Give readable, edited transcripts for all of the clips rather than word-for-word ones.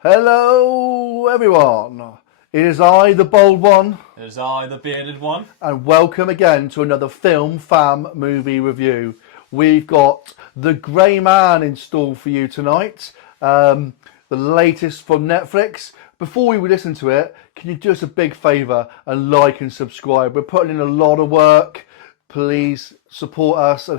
Hello, everyone. It is I, the bold one, It is I, the bearded one. and welcome again to another Film Fam movie review. We've got The Grey Man in store for you tonight, the latest from Netflix. Before we listen to it, can you do us a big favour and like and subscribe? We're putting in a lot of work. Please support us and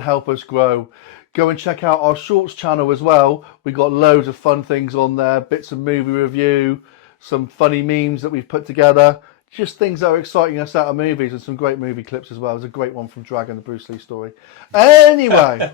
help us grow. Go and check out our Shorts channel as well. We've got loads of fun things on there, bits of movie review, some funny memes that we've put together, just things that are exciting us out of movies, and some great movie clips as well. There's a great one from Dragon, the Bruce Lee story. Anyway,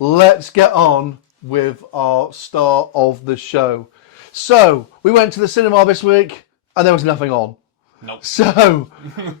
let's get on with our star of the show. So, we went to the cinema this week and there was nothing on. Nope. So,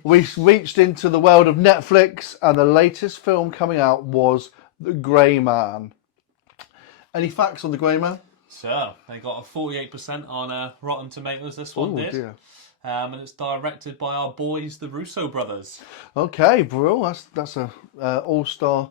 we reached into the world of Netflix, and the latest film coming out was The Grey Man. Any facts on The Grey Man? So, they got a 48% on Rotten Tomatoes, this one did. Dear. And it's directed by our boys, the Russo brothers. Okay, bro, that's a all-star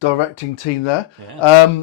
directing team there. Yeah.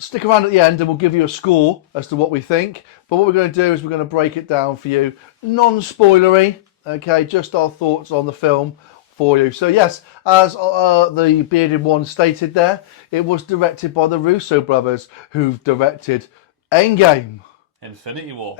Stick around at the end and we'll give you a score as to what we think. But what we're going to do is we're going to break it down for you, non-spoilery, okay, just our thoughts on the film for you. So yes, as the bearded one stated there, it was directed by the Russo brothers, who've directed Endgame, Infinity War.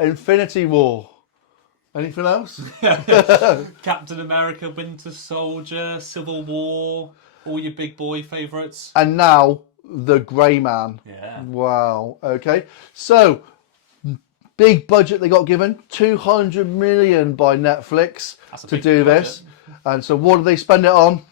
Anything else? Captain America, Winter Soldier, Civil War, all your big boy favourites. And now The Grey Man. Yeah. Wow. Okay. So, big budget they got given, 200 million by Netflix to do this. And so what do they spend it on?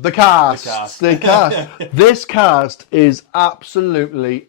The cast. The cast. This cast is absolutely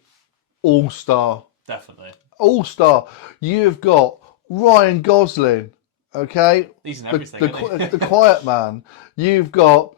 all-star. Definitely. All-star. You've got Ryan Gosling, okay? He's in everything, isn't he? The Quiet Man. You've got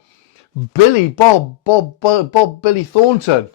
Billy Thornton.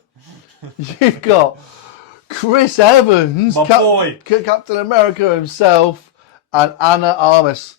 You've got Chris Evans, My boy. Captain America himself, and Anna Armas.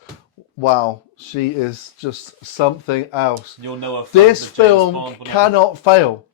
Wow, she is just something else. You'll know her. This film cannot fail.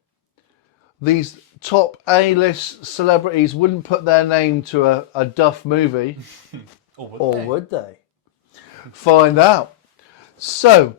These top A-list celebrities wouldn't put their name to a Duff movie. Or would they? Find out. So,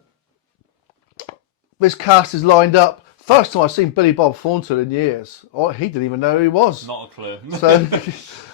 this cast is lined up. First time I've seen Billy Bob Thornton in years. Oh, he didn't even know who he was. Not a clue. So,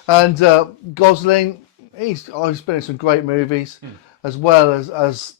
and Gosling, he's been in some great movies, as well as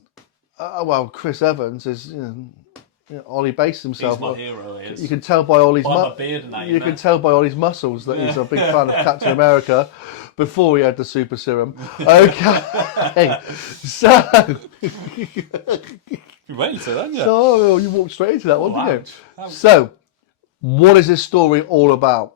Chris Evans is, Ollie Bates himself. He's my hero, he is. You can tell by Ollie's beard and that, you can tell by Ollie's muscles that he's a big fan of Captain America before he had the super serum. Okay, so You waited to that, yeah. so you walked straight into that one, didn't you? So, what is this story all about?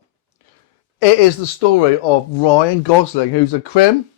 It is the story of Ryan Gosling, who's a crim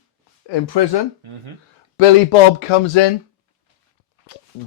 in prison. Mm-hmm. Billy Bob comes in,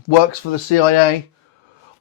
works for the CIA,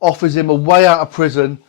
offers him a way out of prison,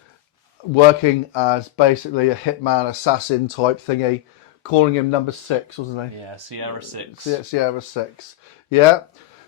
working as basically a hitman, assassin type thingy, calling him number 6, wasn't he? Yeah, Sierra 6. Sierra 6. Yeah.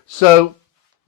So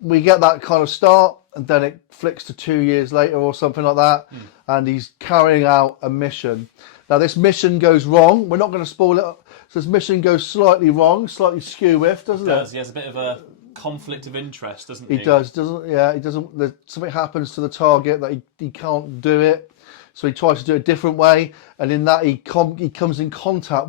we get that kind of start, and then it flicks to 2 years later or something like that, and he's carrying out a mission. Now this mission goes wrong. We're not going to spoil it. So this mission goes slightly wrong, slightly skew-whiffed, doesn't it? He has a bit of a conflict of interest, doesn't he? He doesn't. He doesn't. Something happens to the target that he can't do it, so he tries to do it a different way, and in that he comes in contact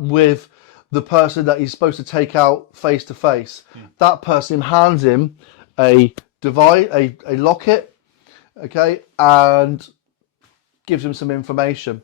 with the person that he's supposed to take out face to face. That person hands him a device, a locket, okay, and gives him some information.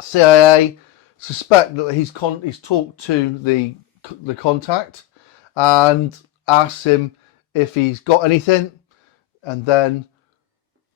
CIA suspect that he's talked to the contact and asks him if he's got anything, and then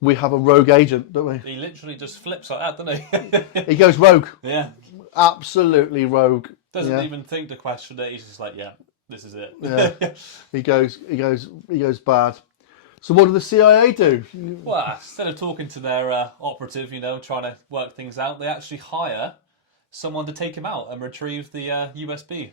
we have a rogue agent, don't we? He literally just flips like that, doesn't he? He goes rogue. Yeah. Absolutely rogue. Doesn't even think to question it. He's just like, yeah, this is it. Yeah. He goes bad. So what do the CIA do? Well, instead of talking to their operative, trying to work things out, they actually hire someone to take him out and retrieve the USB.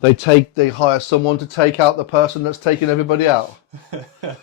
They hire someone to take out the person that's taking everybody out.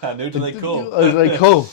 And who do they call? Who do they call?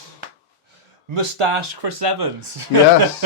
Moustache Chris Evans. Yes,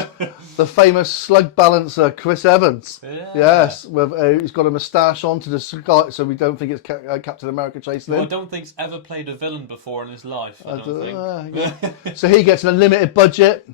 the famous slug balancer Chris Evans. Yeah. Yes, he's got a moustache on to the sky, so we don't think it's Captain America chasing Who I him. don't think's ever played a villain before in his life. I don't think. Yeah. So he gets an unlimited budget,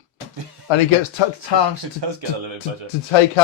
and he gets tasked It does get a limited budget. to take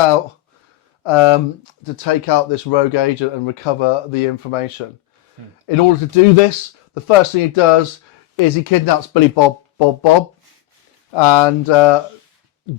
out this rogue agent and recover the information. In order to do this, the first thing he does is he kidnaps Billy Bob, and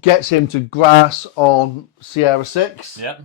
gets him to grass on Sierra 6 Yep.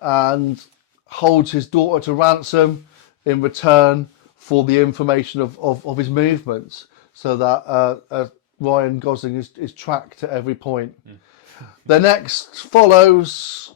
and holds his daughter to ransom in return for the information of his movements, so that Ryan Gosling is tracked at every point. The next follows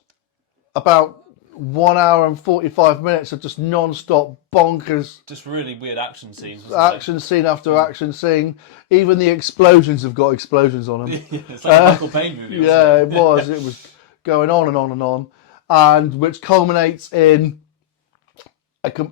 about 1 hour and 45 minutes of just non-stop bonkers Just really weird action scenes. Wasn't action scene after action scene. Even the explosions have got explosions on them. it? It's like a Michael Bay movie. Yeah, Wasn't it was. It was going on and on and on, and which culminates in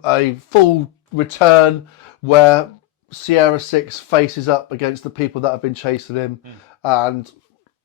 a full return where Sierra 6 faces up against the people that have been chasing him and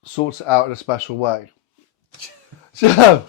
sorts it out in a special way. So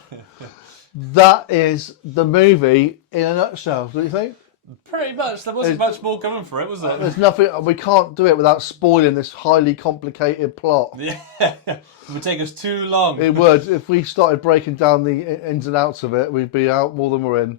that is the movie in a nutshell. Do you think? Pretty much. There wasn't much more coming for it, was there? There's nothing. We can't do it without spoiling this highly complicated plot. Yeah. It would take us too long. It would. If we started breaking down the ins and outs of it, we'd be out more than we're in.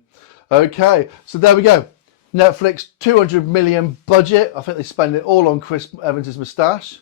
Okay, so there we go. Netflix, 200 million budget. I think they spend it all on Chris Evans' moustache.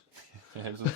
Yeah, it was a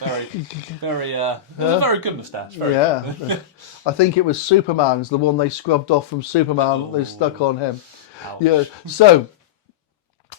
very good moustache. Very Yeah. I think it was Superman's, the one they scrubbed off from Superman, they stuck on him. Ouch. Yeah. So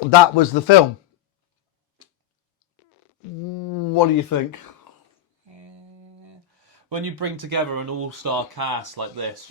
that was the film. What do you think? When you bring together an all-star cast like this,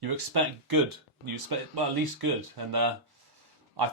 you expect good. You expect, well, at least good. And I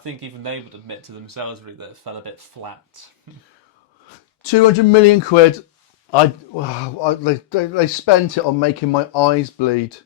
think even they would admit to themselves really that it fell a bit flat. 200 million quid. They spent it on making my eyes bleed.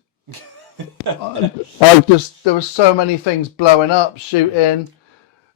There were so many things blowing up, shooting.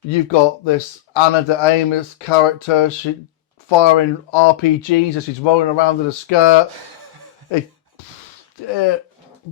You've got this Anna de Armas character, she firing RPGs as she's rolling around in a skirt.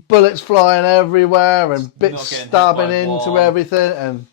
Bullets flying everywhere and bits Not getting hit stabbing by into one. everything, and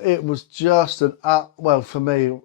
it was just for me,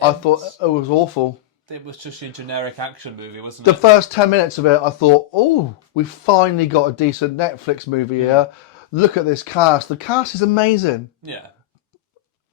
I thought it was awful. It was just your generic action movie, wasn't The it? first 10 minutes of it, I thought, oh, we've finally got a decent Netflix movie here. Look at this cast. The cast is amazing, Yeah.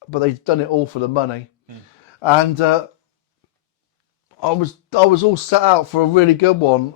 but they've done it all for the money. And I was all set out for a really good one.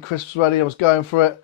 Chris was ready. I was going for it,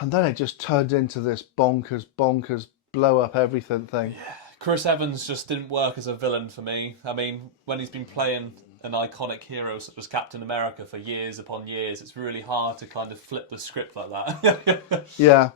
and then it just turned into this bonkers blow up everything thing. Chris Evans just didn't work as a villain for me. I mean, when he's been playing an iconic hero such as Captain America for years upon years, it's really hard to kind of flip the script like that. Yeah,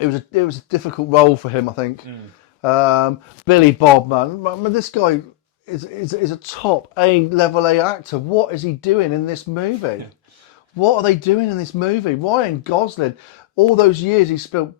it was a difficult role for him, I think. Billy Bob, man, this guy is a top level A actor. What is he doing in this movie? What are they doing in this movie? Ryan Gosling, all those years he spent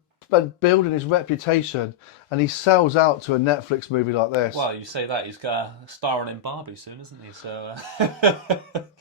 building his reputation, and he sells out to a Netflix movie like this. Well, you say that, he's starring in Barbie soon, isn't he? So,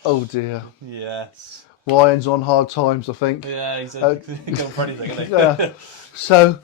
Oh dear. yes. Ryan's on hard times, I think. Yeah, he's going for anything, isn't he? Yeah. So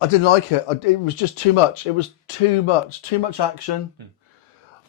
I didn't like it. It was just too much. It was too much action.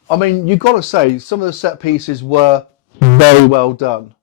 I mean, you've got to say some of the set pieces were very well done.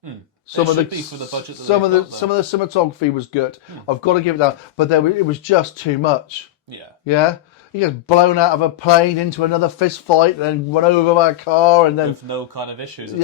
Some of the for the budget that some they've of the got, though. some of the cinematography was good. I've got to give it that, but it was just too much. Yeah. Yeah, he gets blown out of a plane into another fist fight, and then run over by a car, and then With no kind of issues at all.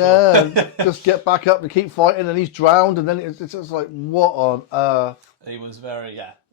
yeah, just get back up and keep fighting, and he's drowned, and then it's just like, what on earth? He was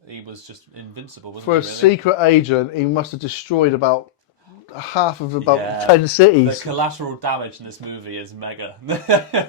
he was just invincible, wasn't For a he, really? secret agent, he must have destroyed about half of about Yeah. 10 The cities. collateral damage in this movie is mega.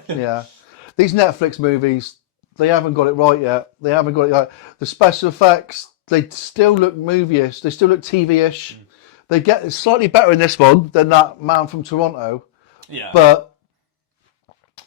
Yeah, these Netflix movies, they haven't got it right yet. They haven't got it right. The special effects, they still look movie-ish. They still look TV-ish. They get slightly better in this one than that Man from Toronto, Yeah. but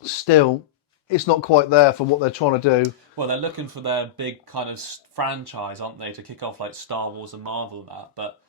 still, it's not quite there for what they're trying to do. Well, they're looking for their big kind of franchise, aren't they, to kick off like Star Wars and Marvel and that. But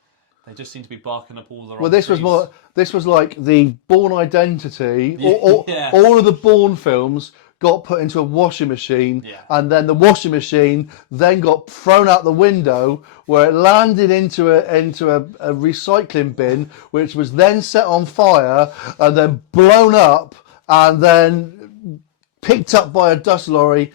They just seem to be barking up all the wrong Well, this was trees. more. This was like the Bourne Identity. Yeah. All of the Bourne films got put into a washing machine, Yeah. and then the washing machine then got thrown out the window, where it landed into a recycling bin, which was then set on fire and then blown up, and then picked up by a dust lorry,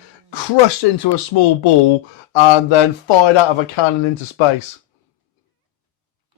crushed into a small ball, and then fired out of a cannon into space.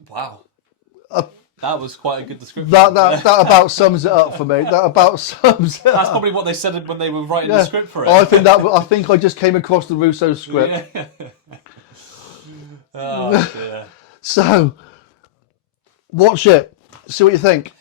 Wow. That was quite a good description. That about sums it up for me. That about sums it That's up. probably what they said when they were writing the script for it. I think I just came across the Russo script. Yeah. Oh dear. So, watch it. See what you think.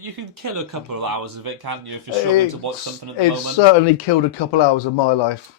You can kill a couple of hours of it, can't you, if you're struggling to watch something at the It moment? certainly killed a couple hours of my life.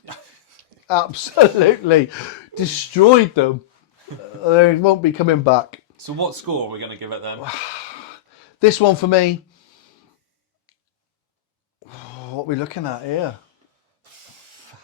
Absolutely destroyed them. They won't be coming back. So what score are we going to give it then? This one for me. What are we looking at here?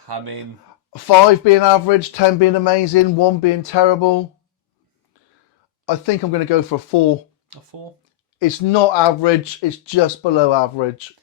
I mean, 5 being average, 10 being amazing, 1 being terrible. I think I'm going to go for a 4. a 4? It's not average. It's just below average.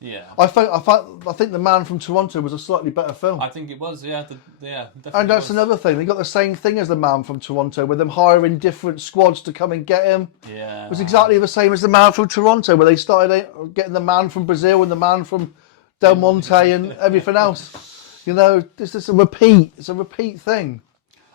Yeah. I think The Man from Toronto was a slightly better film. I think it was, yeah. Definitely And that's was. another thing. They got the same thing as The Man from Toronto, with them hiring different squads to come and get him. Yeah. It was exactly the same as The Man from Toronto, where they started getting the man from Brazil and the man from Del Monte and everything else. You know, this is a repeat. It's a repeat thing.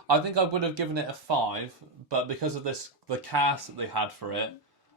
I think I would have given it a 5, but because of the cast that they had for it,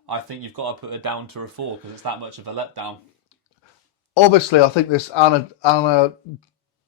I think you've got to put it down to a 4 because it's that much of a letdown. Obviously, I think this Anna,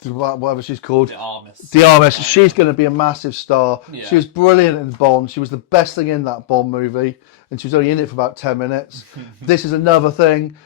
whatever she's called, De Armas, she's going to be a massive star. Yeah. She was brilliant in Bond. She was the best thing in that Bond movie, and she was only in it for about 10 minutes. This is another thing.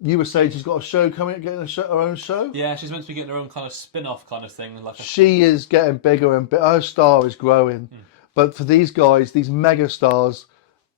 You were saying she's got a show coming, getting her own show? Yeah, she's meant to be getting her own kind of spin-off kind of thing. She is getting bigger and bigger. Her star is growing. But for these guys, these mega stars,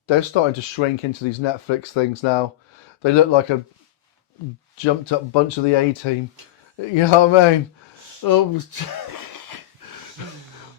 they're starting to shrink into these Netflix things now. They look like a jumped up bunch of the A-Team. You know what I mean?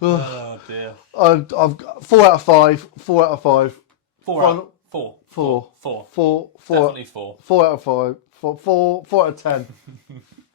Oh dear. I've got 4 out of 5. 4 out of 5. 4 out. 4. 4. 4. 4. Definitely 4. 4 out of 5. 4 out of 10.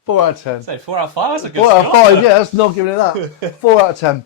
4 out of 10. Say 4 out of 5. That's a good 4 out of score. 5. Yeah, that's not giving it that. 4 out of 10.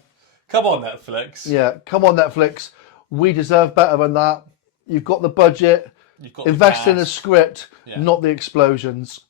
Come on, Netflix. Yeah, come on, Netflix. We deserve better than that. You've got the budget. You've got Invest the in a cast. script, Yeah. not the explosions.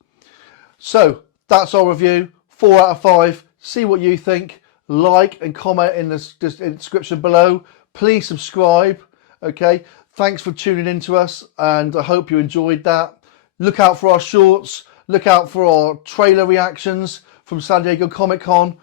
So that's our review. 4 out of 5. See what you think. Like and comment in the description below. Please subscribe. Okay. Thanks for tuning in to us, and I hope you enjoyed that. Look out for our shorts. Look out for our trailer reactions from San Diego Comic-Con.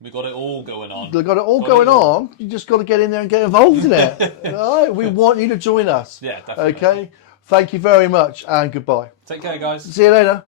We got it all going on. They've got it all going on. You just got to get in there and get involved in it. All right? We want you to join us. Yeah, definitely. Okay. Thank you very much, and goodbye. Take care, guys. See you later.